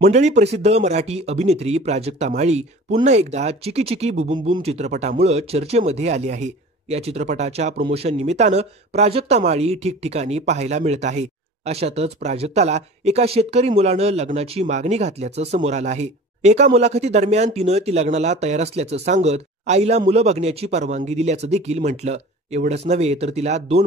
मंडळी, प्रसिद्ध मराठी अभिनेत्री प्राजक्ता माळी पुन्हा एकदा चिकी चिकी बुबुम बुम चित्रपटामुळे चर्चेमध्ये आली आहे. या चित्रपटाच्या प्रमोशन निमित्तानं प्राजक्ता माळी ठिकठिकाणी पाहायला मिळत आहे. अशातच प्राजक्ताला एका शेतकरी मुलानं लग्नाची मागणी घातल्याचं समोर आलं आहे. एका मुलाखती दरम्यान तिनं ती लग्नाला तयार असल्याचं सांगत आईला मुलं बघण्याची परवानगी दिल्याचं देखील म्हटलं. एवढंच नव्हे तर तिला 2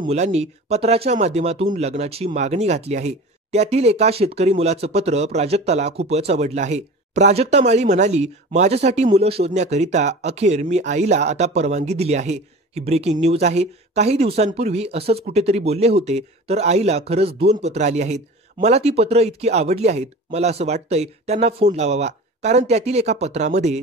मुलांनी पत्राच्या माध्यमातून लग्नाची मागणी घातली आहे. त्यातील एका शेतकरी मुलाचं पत्र प्राजक्ताला खूपच आवडलं आहे. प्राजक्ता माळी म्हणाली, माझ्यासाठी मुलं शोधण्याकरिता अखेर मी आईला आता परवानगी दिली आहे. ही ब्रेकिंग न्यूज आहे. काही दिवसांपूर्वी असंच कुठेतरी बोलले होते, तर आईला खरंच 2 पत्र आली आहेत. मला ती पत्र इतकी आवडली आहेत, मला असं वाटतंय त्यांना फोन लावावा. कारण त्यातील एका पत्रामध्ये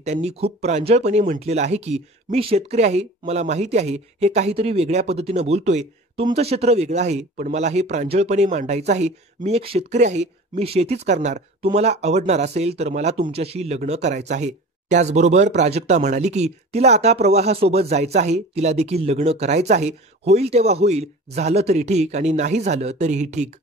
त्यांनी खूप प्रांजळपणे म्हटलेलं आहे की मी शेतकरी आहे, मला माहिती आहे हे काहीतरी वेगळ्या पद्धतीनं बोलतोय. तुमचं क्षेत्र वेगळं आहे, पण मला हे प्रांजळपणे मांडायचं आहे. मी एक शेतकरी आहे, मी शेतीच करणार. तुम्हाला आवडणार असेल तर मला तुमच्याशी लग्न करायचं आहे. त्याचबरोबर प्राजक्ता म्हणाली की तिला आता प्रवाहासोबत जायचं आहे, तिला देखील लग्न करायचं आहे. होईल तेव्हा होईल, झालं तरी ठीक आणि नाही झालं तरीही ठीक.